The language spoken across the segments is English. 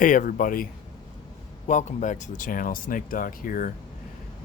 Hey everybody, welcome back to the channel. Snake Doc here.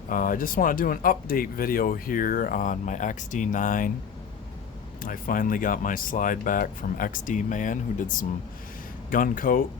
I just want to do an update video here on my XD9. I finally got my slide back from XD Man, who did some gun coat,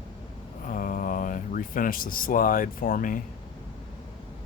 refinished the slide for me,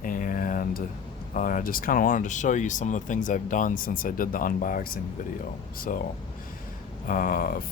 and I just kind of wanted to show you some of the things I've done since I did the unboxing video. So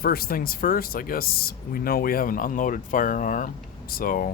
first things first, I guess we know we have an unloaded firearm, so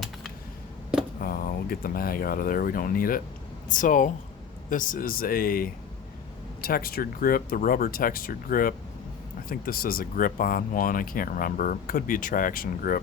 we'll get the mag out of there. We don't need it. So this is a textured grip, the rubber textured grip. I think this is a grip-on one. I can't remember. Could be a traction grip.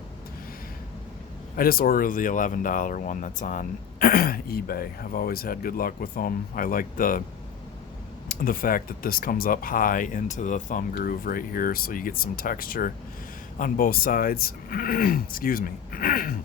I just ordered the $11 one that's on eBay. I've always had good luck with them. I like the fact that this comes up high into the thumb groove right here, so you get some texture on both sides. Excuse me. And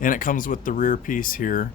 it comes with the rear piece here.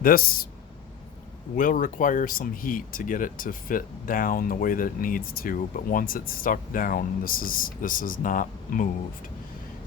This will require some heat to get it to fit down the way that it needs to, but once it's stuck down, this is not moved.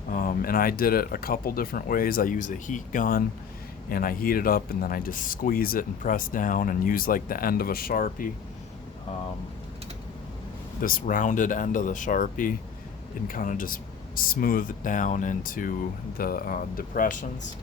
And I did it a couple different ways. I use a heat gun, and I heat it up, and then I just squeeze it and press down and use like the end of a Sharpie, this rounded end of the Sharpie, and kind of just smooth it down into the depressions.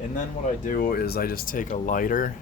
And then what I do is I just take a lighter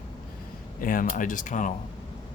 and I just kind of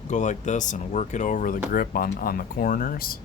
go like this and work it over the grip on the corners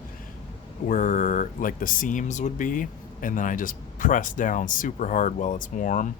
where like the seams would be, and then I just press down super hard while it's warm,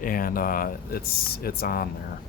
and it's on there.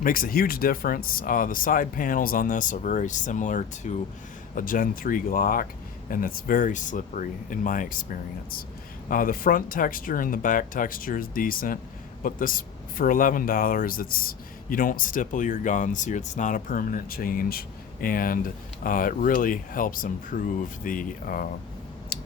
Makes a huge difference. The side panels on this are very similar to a Gen 3 Glock, and it's very slippery in my experience. The front texture and the back texture is decent, but this, for $11, you don't stipple your gun, so it's not a permanent change, and it really helps improve the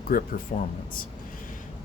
grip performance.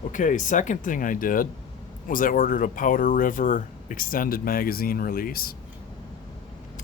Okay, second thing I did was I ordered a Powder River extended magazine release.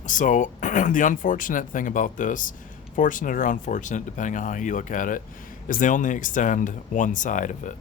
So the unfortunate thing about this, fortunate or unfortunate depending on how you look at it, is they only extend one side of it.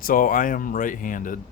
So I am right-handed,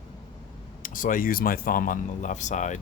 so I use my thumb on the left side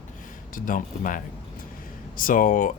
to dump the mag. So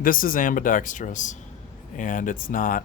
this is ambidextrous, and it's not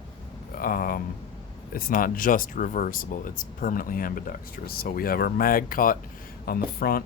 just reversible, it's permanently ambidextrous. So we have our mag cut on the front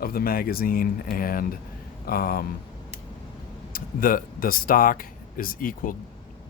of the magazine, and the stock is equal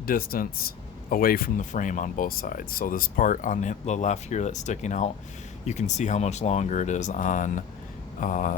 distance away from the frame on both sides. So this part on the left here that's sticking out, you can see how much longer it is on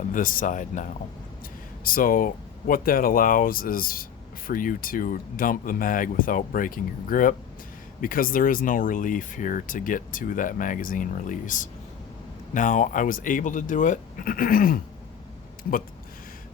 this side now. So what that allows is for you to dump the mag without breaking your grip, because there is no relief here to get to that magazine release. Now, I was able to do it, but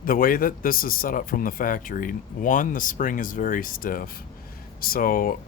the way that this is set up from the factory, one, the spring is very stiff. So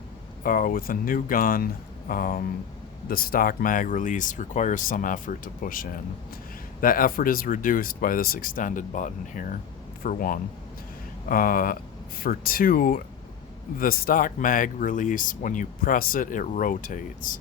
with a new gun, the stock mag release requires some effort to push in. That effort is reduced by this extended button here, for one. For two, the stock mag release, when you press it, it rotates.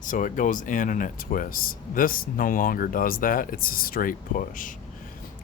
So it goes in and it twists. This no longer does that. It's a straight push.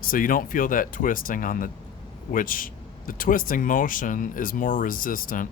So you don't feel that twisting on which the twisting motion is more resistant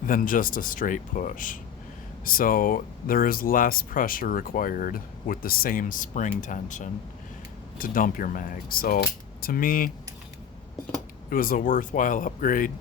than just a straight push. So there is less pressure required with the same spring tension to dump your mag. So to me, it was a worthwhile upgrade.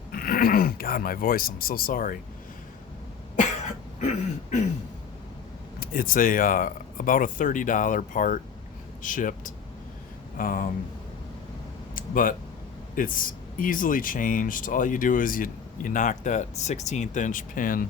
God, my voice, I'm so sorry. It's about a $30 part shipped, but it's easily changed. All you do is you knock that 16th inch pin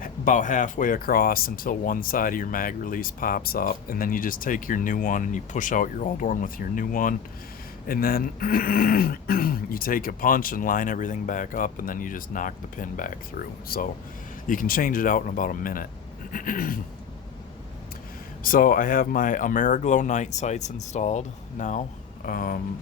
about halfway across until one side of your mag release pops up, and then you just take your new one and you push out your old one with your new one, and then you take a punch and line everything back up, and then you just knock the pin back through. So you can change it out in about a minute. So I have my Ameriglo night sights installed now,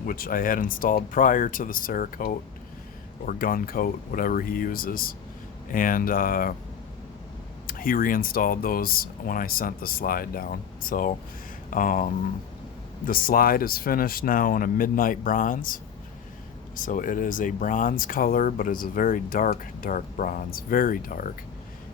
which I had installed prior to the Cerakote or gun coat, whatever he uses. and he reinstalled those when I sent the slide down. So the slide is finished now in a midnight bronze. So it is a bronze color, but it's a very dark bronze, very dark.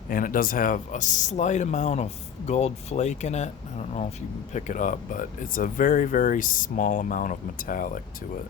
And it does have a slight amount of gold flake in it. I don't know if you can pick it up, but it's a very, very small amount of metallic to it.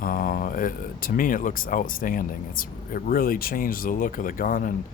To me, it looks outstanding. It really changed the look of the gun, and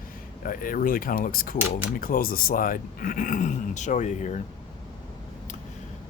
it really kind of looks cool. Let me close the slide and show you here.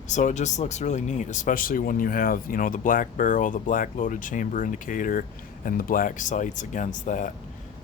So it just looks really neat, especially when you have, you know, the black barrel, the black loaded chamber indicator, and the black sights against that.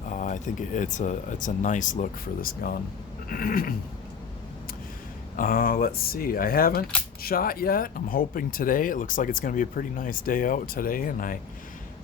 I think it's a nice look for this gun. Let's see. I haven't shot yet. I'm hoping today. It looks like it's going to be a pretty nice day out today, and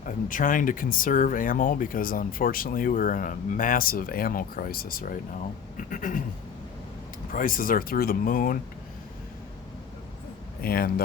I'm trying to conserve ammo because unfortunately we're in a massive ammo crisis right now. Prices are through the moon, and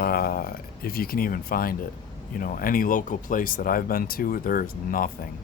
if you can even find it, you know, any local place that I've been to, there's nothing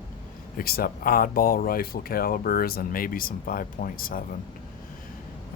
except oddball rifle calibers and maybe some 5.7.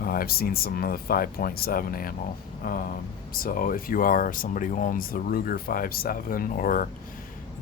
I've seen some of the 5.7 ammo. So if you are somebody who owns the Ruger 5.7 or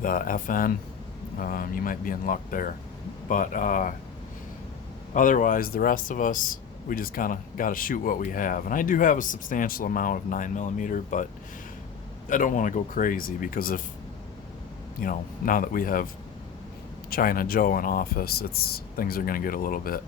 the FN, you might be in luck there. But otherwise, the rest of us, we just kind of got to shoot what we have. And I do have a substantial amount of 9mm, but I don't want to go crazy because if, you know, now that we have China Joe in office, things are going to get a little bit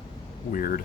weird.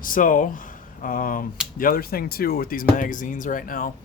So the other thing too with these magazines right now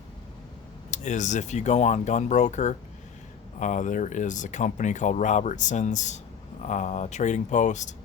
is if you go on Gunbroker, there is a company called Robertson's Trading Post,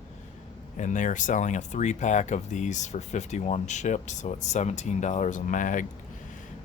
and they're selling a 3-pack of these for $51 shipped, so it's $17 a mag.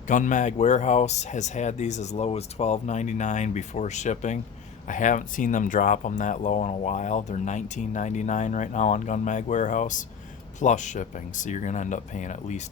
Gun Mag Warehouse has had these as low as $12.99 before shipping. I haven't seen them drop them that low in a while. They're $19.99 right now on Gun Mag Warehouse plus shipping, so you're gonna end up paying at least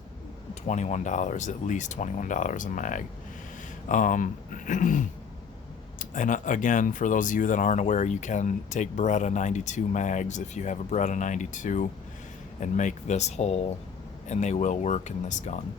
$21 a mag. And again, for those of you that aren't aware, you can take Beretta 92 mags if you have a Beretta 92 and make this hole, and they will work in this gun.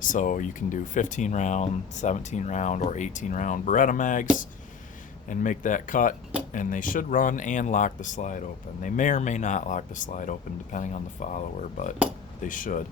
So you can do 15 round, 17 round, or 18 round Beretta mags and make that cut, and they should run and lock the slide open. They may or may not lock the slide open depending on the follower, but they should.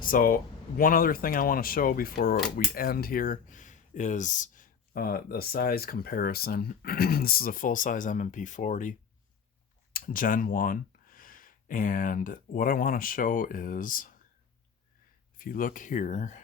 So one other thing I want to show before we end here is the size comparison. This is a full-size M&P 40 Gen 1, and what I want to show is, if you look here,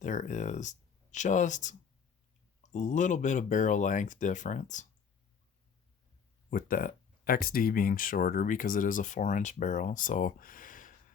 there is just a little bit of barrel length difference with that XD being shorter because it is a 4-inch barrel. So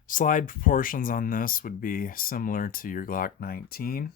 slide proportions on this would be similar to your Glock 19,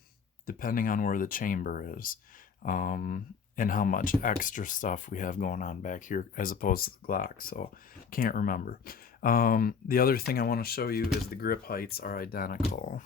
depending on where the chamber is, and how much extra stuff we have going on back here as opposed to the Glock. So can't remember. The other thing I want to show you is the grip heights are identical.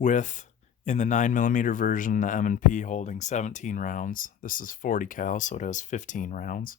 With, in the 9mm version, the M&P holding 17 rounds. This is 40 cal, so it has 15 rounds.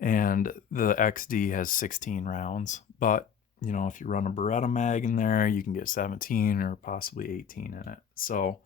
And the XD has 16 rounds. But, you know, if you run a Beretta mag in there, you can get 17 or possibly 18 in it. So,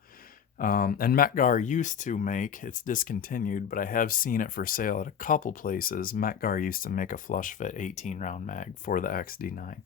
and Metgar used to make, it's discontinued, but I have seen it for sale at a couple places. Metgar used to make a flush fit 18 round mag for the XD9.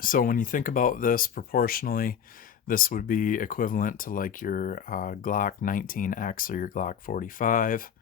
So when you think about this proportionally, this would be equivalent to like your Glock 19X or your Glock 45.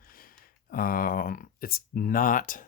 It's not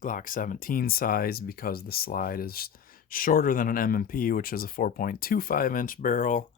Glock 17 size because the slide is shorter than an M&P, which is a 4.25 inch barrel,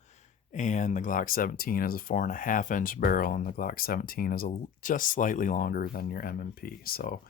and the Glock 17 is a 4.5 inch barrel, and the Glock 17 is just slightly longer than your M&P. So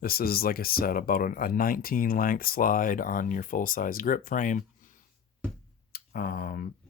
this is, like I said, about a 19 length slide on your full-size grip frame.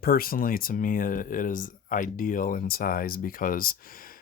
Personally, to me, it is ideal in size because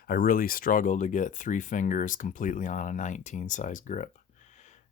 I really struggle to get 3 fingers completely on a 19 size grip.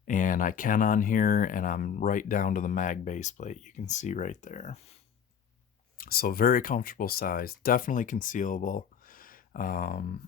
And I can on here, and I'm right down to the mag base plate. You can see right there. So very comfortable size, definitely concealable. And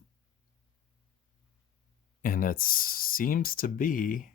it seems to be,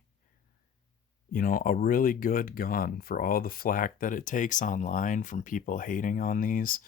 you know, a really good gun for all the flack that it takes online from people hating on these.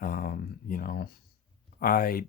You know, I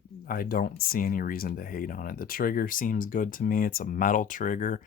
don't see any reason to hate on it. The trigger seems good to me. It's a metal trigger.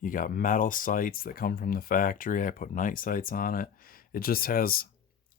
You got metal sights that come from the factory. I put night sights on it. It just has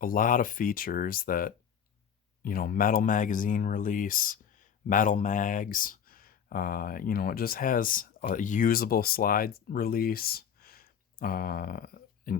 a lot of features that, you know, metal magazine release, metal mags. You know, it just has a usable slide release, uh,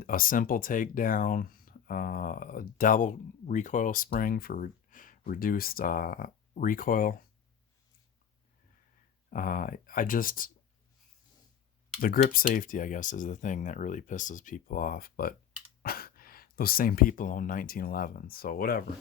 a simple takedown, a double recoil spring for reduced recoil. I just, the grip safety, I guess, is the thing that really pisses people off. But those same people own 1911, so whatever.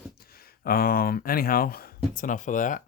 Anyhow, that's enough of that.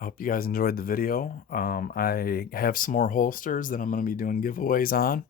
I hope you guys enjoyed the video. I have some more holsters that I'm going to be doing giveaways on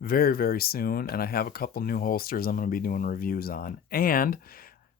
very, very soon. And I have a couple new holsters I'm going to be doing reviews on. And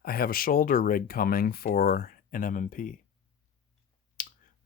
I have a shoulder rig coming for an M&P.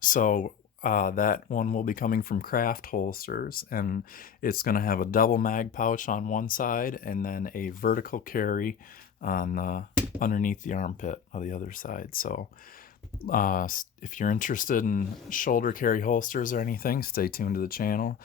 So that one will be coming from Craft Holsters. And it's going to have a double mag pouch on one side and then a vertical carry on underneath the armpit of the other side. So if you're interested in shoulder carry holsters or anything, stay tuned to the channel.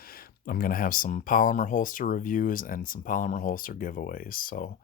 I'm going to have some polymer holster reviews and some polymer holster giveaways. So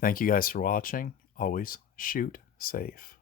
thank you guys for watching. Always shoot safe.